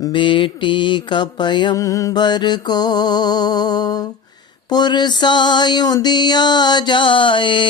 بیٹی کا پیمبر کو پرسایوں دیا جائے،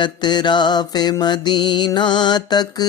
اطراف مدینہ تک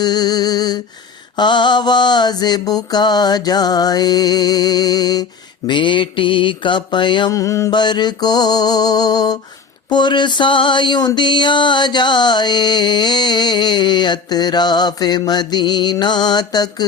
آواز بکا جائے۔ بیٹی کا پیمبر کو پرسایوں دیا جائے، اطراف مدینہ تک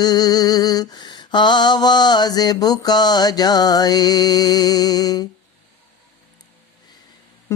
آواز بکا جائے۔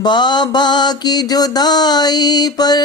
بابا کی جدائی پر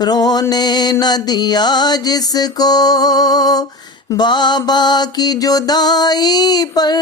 رونے نہ دیا جس کو، بابا کی جدائی پر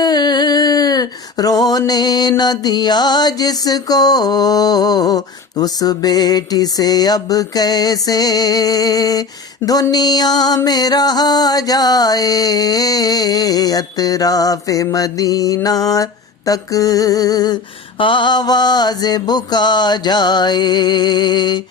رونے نہ دیا جس کو، اس بیٹی سے اب کیسے دنیا میں رہا جائے، اطراف مدینہ تک آواز بکا جائے۔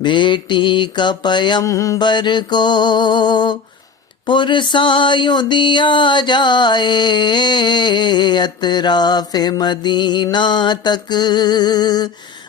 بیٹی کا پیمبر کو پرسایوں دیا جائے، اطراف مدینہ تک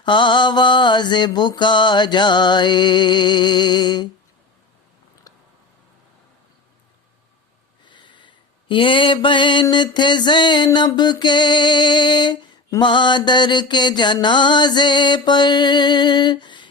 آواز بکا جائے۔ یہ بین تھے زینب کے مادر کے جنازے پر،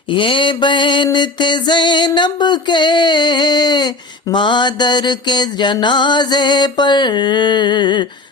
یہ بین تھے زینب کے مادر کے جنازے پر،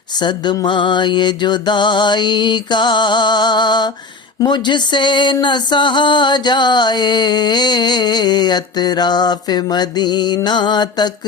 صدمہ یہ جدائی کا مجھ سے نہ سہا جائے، اطراف مدینہ تک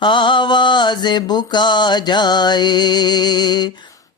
آواز بکا جائے۔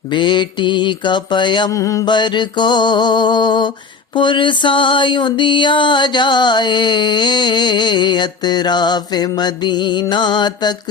بیٹی کا پیمبر کو پرسایوں دیا جائے، اطراف مدینہ تک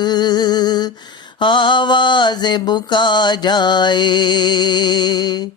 آواز بکا جائے۔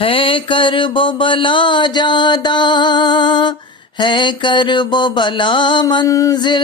ہے کرب و بلا زیادہ، ہے کرب و بلا منزل،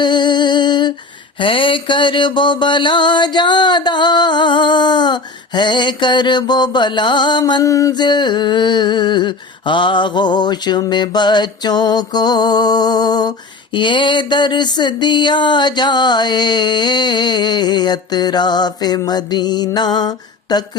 ہے کرب و بلا زیادہ، ہے کرب و بلا منزل، آغوش میں بچوں کو یہ درس دیا جائے، اطراف مدینہ تک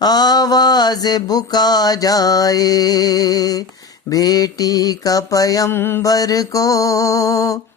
آواز بکا جائے۔ بیٹی کا پیمبر کو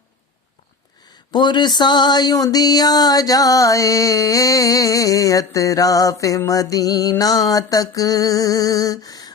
پرسایوں دیا جائے، اطراف مدینہ تک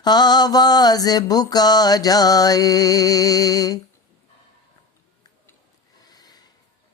آواز بکا جائے۔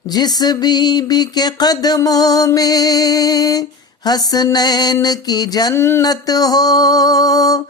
جس بی بی کے قدموں میں حسنین کی جنت ہو،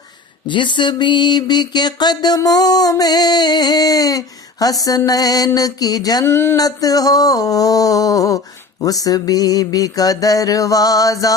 جس بی بی کے قدموں میں حسنین کی جنت ہو، اس بی بی کا دروازہ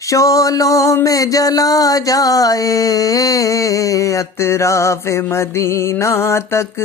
شعلوں میں جلا جائے، اطراف مدینہ تک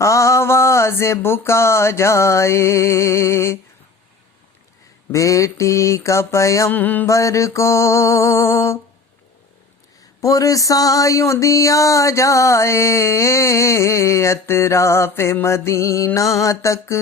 آواز بکا جائے۔ بیٹی کا پیمبر کو پرسایوں دیا جائے، اطراف مدینہ تک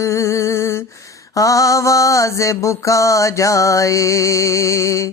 آواز بکا جائے۔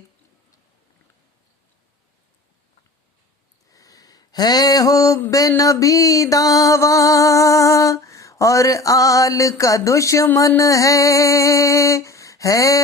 ہے حب نبی دعویٰ اور آل کا دشمن ہے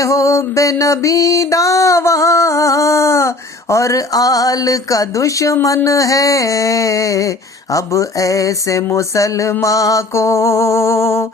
حب نبی دعویٰ اور آل کا دشمن ہے، اب ایسے مسلمان کو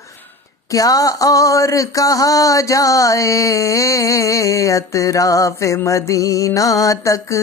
کیا اور کہا جائے، اطراف مدینہ تک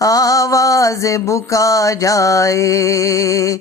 آواز بکا جائے۔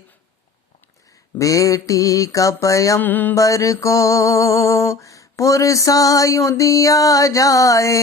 بیٹی کا پیمبر کو پرسایوں دیا جائے،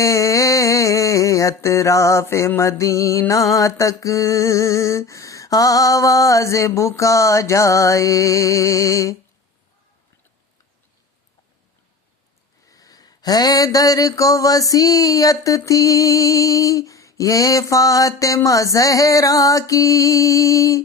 اطراف مدینہ تک آواز بکا جائے۔ حیدر کو وصیت تھی یہ فاطمہ زہرا کی،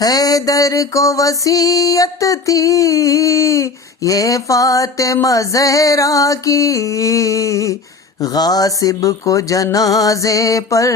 حیدر کو وصیت تھی یہ فاطمہ زہرا کی، غاصب کو جنازے پر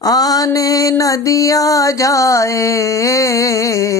آنے نہ دیا جائے،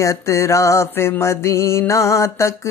اطراف مدینہ تک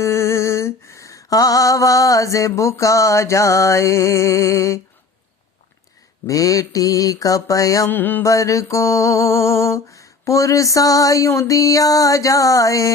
آواز بکا جائے۔ بیٹی کا پیمبر کو پرسا یوں دیا جائے،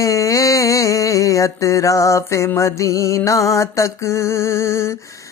اطراف مدینہ تک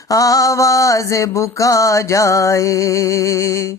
آواز بکا جائے۔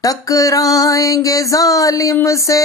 ٹکرائیں گے ظالم سے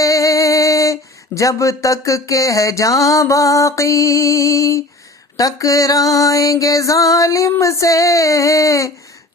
جب تک کہ ہے جاں باقی، ٹکرائیں گے ظالم سے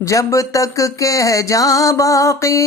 جب تک کہ ہے جاں باقی،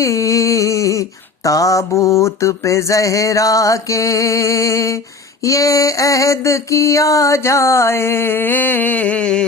تابوت پہ زہرا کے یہ عہد کیا جائے،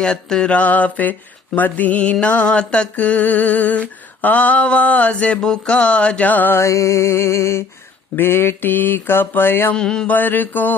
اطراف مدینہ تک آواز بکا جائے۔ بیٹی کا پیمبر کو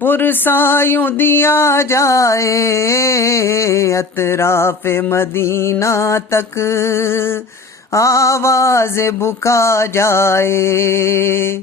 پرسا یوں دیا جائے، اطراف مدینہ تک آواز بکا جائے۔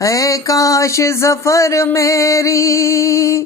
اے کاش ظفر میری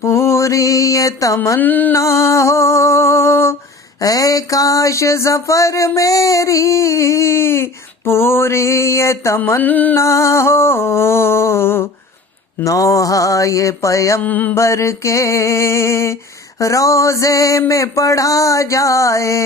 پوری یہ تمنا ہو، اے کاش ظفر میری پوری یہ تمنا ہو، نوحہ یہ پیمبر کے روضے میں پڑھا جائے،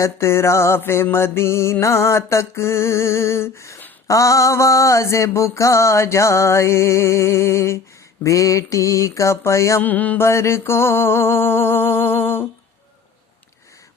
اطراف مدینہ تک آواز بکا جائے۔ بیٹی کا پیمبر کو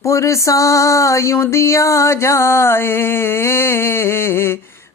پرسا یوں دیا جائے،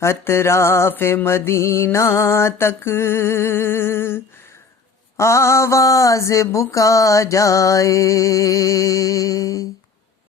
اطراف مدینہ تک آواز بکا جائے۔